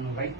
नानू भाई।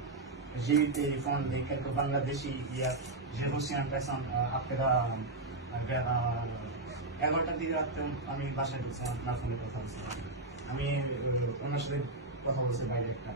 J'ai eu téléphone de quelques Bangladeshis hier. J'ai reçu un personne après vers 11টার দিকে রাতে আমি বাসায় ঢুকছিলাম, আপনার ফোনে কথা বলছিলাম। আমি ওনার সাথে কথা বলছি বাইরে একটা,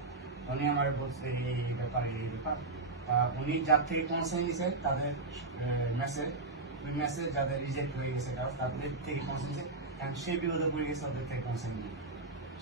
উনি আমার বলছে এই ব্যাপার এই ব্যাপার। উনি যার থেকে কনসার্ন নিয়েছে তাদের মেসেজ, ওই মেসেজ যাদের রিজেক্ট হয়ে গেছে তাদের থেকে কনসার্ন নিয়েছে, কারণ সে বিরোধে পড়ে গেছে ওদের থেকে কনসার্ন নিয়ে।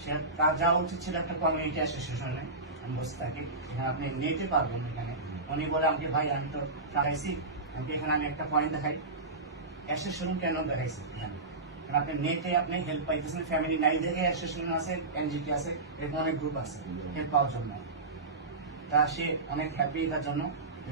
সে তার যাওয়া উচিত ছিল একটা কমিউনিটি অ্যাসোসিয়েশনে। আমি বসে থাকি এখানে, আপনি নিতে পারবেন এখানে। উনি বলে আমাকে ভাই আমি তো টাকাইছি, আমাকে এখানে আমি একটা পয়েন্ট দেখাই অ্যাসোসিয়েশন কেন দেখাইছি এখানে, কারণ আপনি নেটে আপনি হেল্প পাইতেছেন, ফ্যামিলি নাই দেখে অ্যাসোসিয়েশন আছে, এনজিটি আছে, এরকম অনেক গ্রুপ আছে হেল্প পাওয়ার জন্য। তা সে অনেক হ্যাপি এটার জন্য,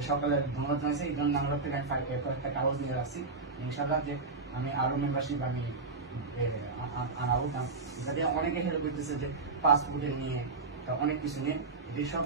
সকালে ধন্যবাদ জানাইছে। এই জন্য আমরা থেকে একটা কাগজ নিয়ে রাখছি ইনশাল্লাহ যে আমি আরো মেম্বারশিপ আমি আনাবো। যাতে অনেকে হেল্প করতেছে যে পাসপোর্টে নিয়ে অনেক কিছু নিয়ে, এসব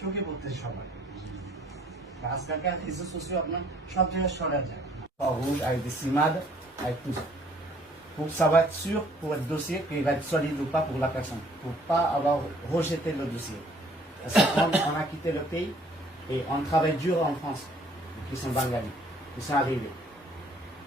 চোখে পড়তেছে সবার। আজকালকার রিসোর্স সোসিও আপনার সব জায়গায় সরা যায়, rouge avec des cimades, avec tout ça. Pour que ça va être sûr pour être dossier qu'il va être solide ou pas pour la personne, pour pas avoir rejeté le dossier. Parce qu'on a quitté le pays et on travaille dur en France, qui sont bengalis, qui sont arrivés.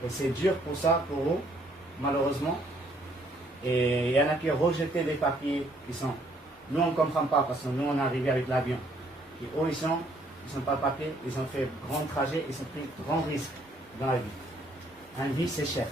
Et c'est dur pour ça, pour eux, malheureusement. Et il y en a qui ont rejeté les papiers, qui sont... Nous on ne comprend pas parce que nous on est arrivé avec l'avion. Et eux ils sont pas papiers, ils ont fait grand trajet, ils ont pris grand risque dans la vie. Un vie c'est cher.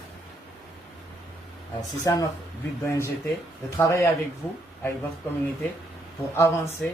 C'est ça notre but de NGT, de travailler avec vous, avec votre communauté, pour avancer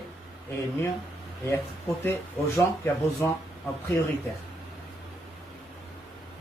et mieux et être côté aux gens qui ont besoin en prioritaire.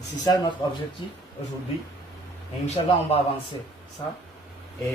C'est ça notre objectif aujourd'hui. Et Inch'Allah on va avancer ça. Et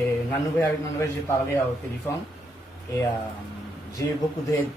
avec Nanouvé j'ai parlé au téléphone et j'ai eu beaucoup d'aide.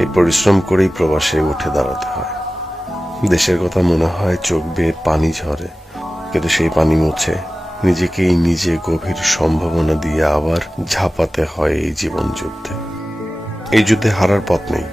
এই পরিশ্রম করেই প্রবাসে উঠে দাঁড়াতে হয়। দেশের কথা মনে হয় চোখ বেয়ে পানি ঝরে, কিন্তু সেই পানি মুছে নিজেকেই নিজে গভীর সম্ভাবনা দিয়ে আবার ঝাঁপাতে হয় এই জীবন যুদ্ধে। এই যুদ্ধে হারার পথ নেই,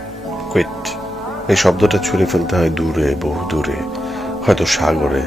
কুইট এই শব্দটা ছুঁড়ে ফেলতে হয় দূরে, বহু দূরে, হয়তো সাগরে,